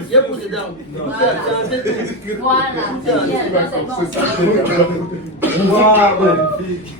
Il y a pour dedans. Voilà, c'est bien, c'est bon. Waouh, magnifique.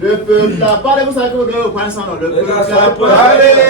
Le peuple là, parlez-vous ça que vous prenez son nom. Le peuple là, Allez,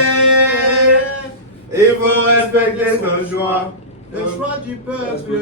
il faut respecter son choix. le choix du peuple,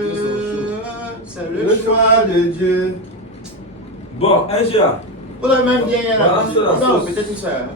c'est Le choix de Dieu. Bon, un chat. Vous avez même bien là. Balance la Non, sauce. peut-être une soeur.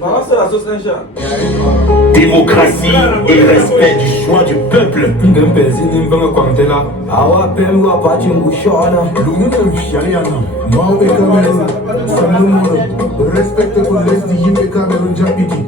Balance la sauce, un chat. Démocratie et respect du choix du peuple. Ngempezi nimbanga kwangtela awapemi wapatingushona lungunelushaliana mawe Cameroun samumuno respecte pour l'Est yipe Cameroun japiti.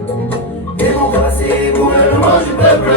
Démocratie, gouvernement du peuple,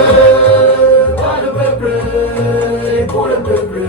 par le peuple et pour le peuple.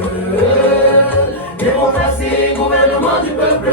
Démocratie, gouvernement du peuple,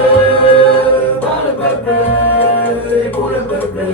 par le peuple et pour le peuple.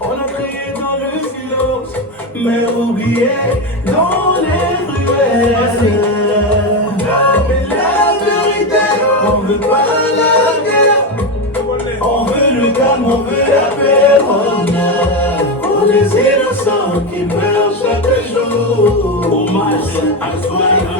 On a crié dans le silence, mais oublié dans les ruelles. Mais la vérité, on veut pas la guerre, on veut le calme, on veut la paix. Pour les innocents qui meurent chaque jour. Hommage à Soaïra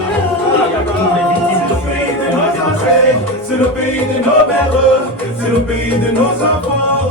et à toutes les victimes de pays de nos ancêtres. C'est le pays de nos pères, c'est le pays de nos enfants.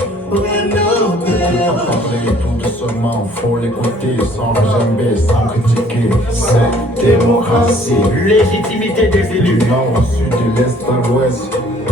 Parler tout doucement, faut l'écouter sans jamais, sans critiquer. C'est démocratie. Légitimité des Du élus. nord au sud, de l'est à l'ouest,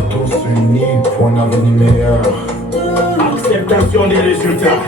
tous unis pour un avenir meilleur. Acceptation des résultats.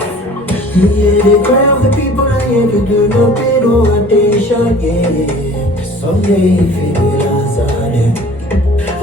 Yeah, the cry of the people are here to do no pay no attention, yeah. Someday if it will answer them.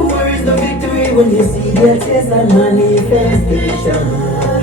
Where is the victory when you see their tears and manifestation?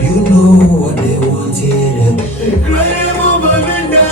You know what they wanted. Crying for Bavinda,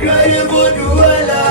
crying for Douala,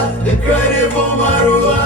crying for Marua,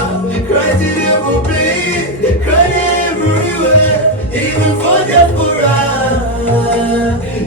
crying for play, crying everywhere, even for diaspora.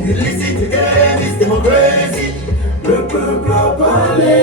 You listen to them, it's democracy. Le peuple a parlé.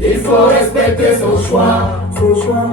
Il faut respecter son choix, son choix.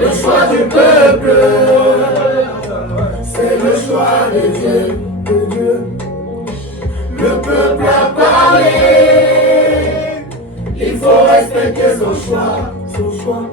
Le choix du peuple. C'est le choix de Dieu, de Dieu. Le peuple a parlé. Il faut respecter son choix, son choix.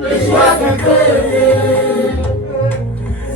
Le choix du peuple.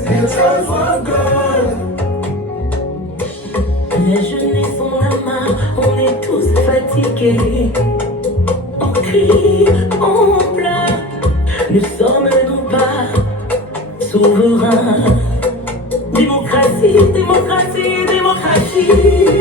C'est le choix de God. Les jeunes sont la main, on est tous fatigués. On crie, on pleure, nous sommes nous pas souverains. Démocratie, démocratie, démocratie.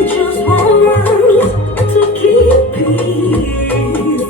Just one word to keep peace.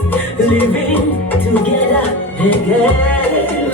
Living together again,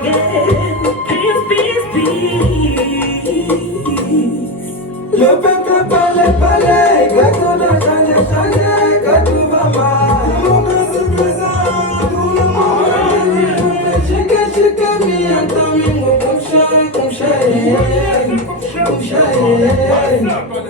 again. Peace, peace, peace. Le peuple parlait, quand on a changé, quand tout va mal. Tout le monde se présente, tout le monde chika, mi antamingo, comme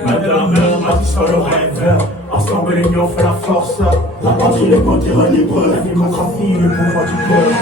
Madame, bâtissons le rêve. Ensemble, l'union fait la force. La patrie, les côtés libres. La démocratie, le pouvoir du peuple.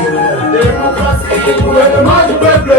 Démocratie, gouvernement du peuple.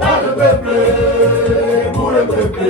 Par le peuple, pour le peuple.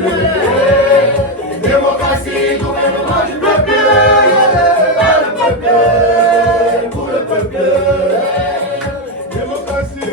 Démocratie, gouvernement du peuple. Par le peuple, pour le peuple. Démocratie,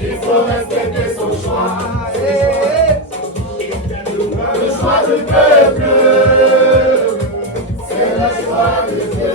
il faut respecter son choix. Le choix du peuple, c'est le choix de Dieu.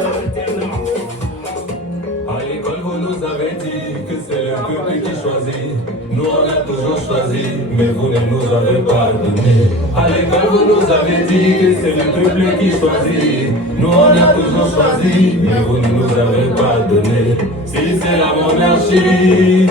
À l'école, vous nous avez dit que c'est le peuple qui choisit. Nous, on a toujours choisi, mais vous ne nous avez pas donné. À l'école, vous nous avez dit que c'est le peuple qui choisit. Nous, on a toujours choisi, mais vous ne nous avez pas donné. Si c'est la monarchie,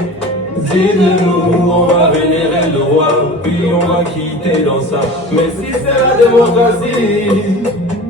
dites-nous, on va vénérer le roi, puis on va quitter dans ça. Mais si c'est la démocratie,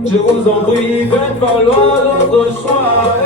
je vous en prie, faites valoir notre choix.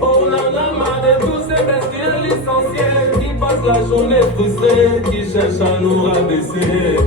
On en a marre de tous ces bestioles licenciés qui passent la journée frustrés, qui cherchent à nous rabaisser.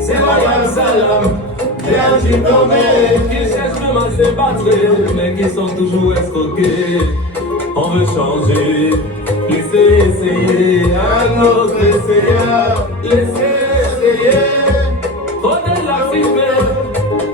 C'est Mariam Salam, bien diplômé, qui cherche le s'est battre, mais qui sont toujours escroqués. On veut changer, laissez essayer un autre essayeur, laissez essayer. On est la fumée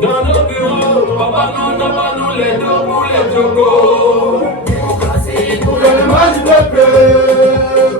dans nos bureaux, papa nous les deux pour les jogos. Démocratie, Gouvernement du peuple,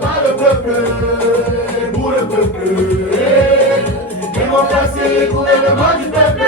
par le peuple, pour le peuple. Démocratie, gouvernement du peuple,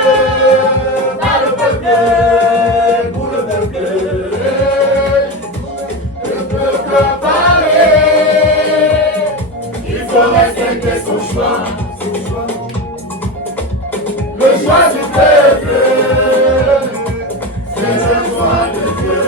par le peuple, pour le peuple. Le peuple a parlé, il faut respecter son choix. Le choix du peuple, c'est le choix de Dieu.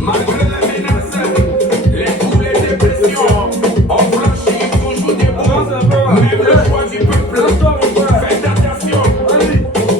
Malgré les menaces, les coups, les dépressions, on franchit toujours des bons. Même le choix du peuple, faites attention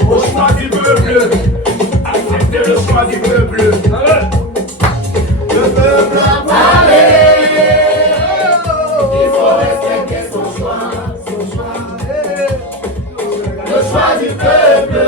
au choix du peuple. Acceptez le choix du peuple. Le peuple a parlé, il faut respecter son choix. Le choix du peuple,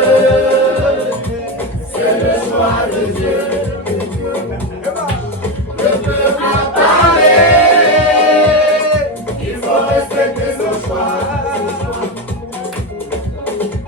c'est le choix de Dieu. Le peuple a parlé, il faut respecter son choix.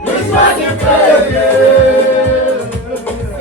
Le choix du peuple,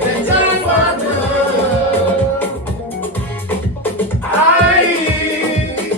c'est le choix de Dieu. Aïe,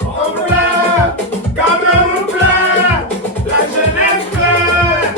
on pleure, Cameroun pleure, la jeunesse pleure,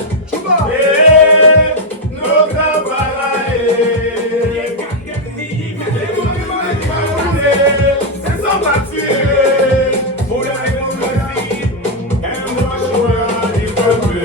et nos grands-parents et les Camerounais se sont battus pour la démocratie, un droit choix du peuple.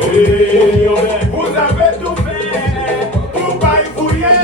Vous avez tout fait pour bafouiller,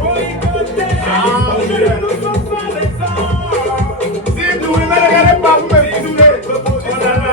boycotter, nous sommes pas les hommes. Si nous ne regardez pas, vous me dites, oh là là,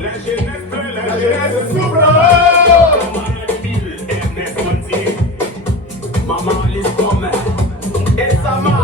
la jeunesse souffre. Ernest Montier, maman Lise Commet, et Sama.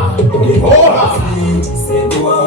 C'est quoi?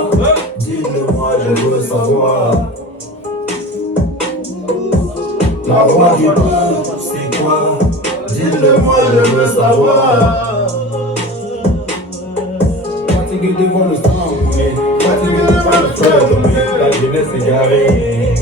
Dis-le-moi, je veux savoir. La voix du peuple, c'est quoi? Dis-le-moi, je veux savoir. Fatigué devant le sang, mais fatigué devant le peuple, mais la jeunesse est garée.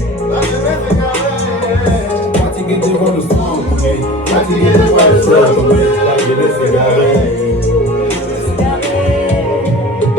Fatigué devant le sang, mais fatigué devant le peuple, mais la jeunesse est garée.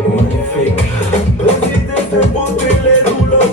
Magnifique. Résister, c'est porter les douleurs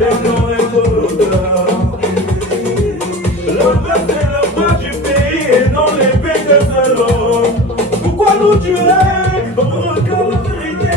et non être l'auteur. Le peuple est le droit du pays et non les pays de seul homme. Pourquoi nous tuer? On regarde la vérité.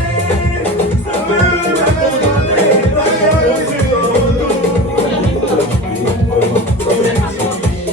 Ça me fait condamner dans les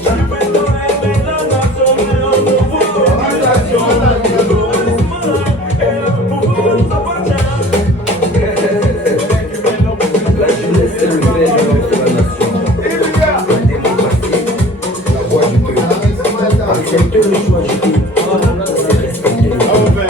je peux donner la nation, mais on ne voit pas la nation. Et le pouvoir nous appartient. La jeunesse est le verre de la nation. La démocratie, la voix du peuple. Accepter le choix du peuple, c'est respecter le peuple.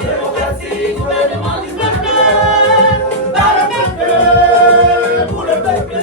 Démocratie, gouvernement du peuple, par le peuple, pour le peuple.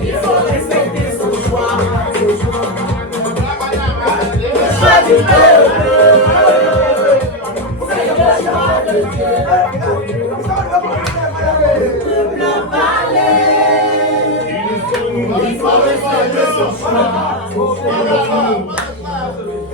Il faut respecter son choix. Le choix du peuple, c'est le choix de Dieu. Le peuple a parlé. Il faut respecter son choix.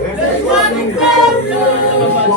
Le choix du peuple, c'est le choix.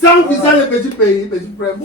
Sans visa, les petits pays, petits frères,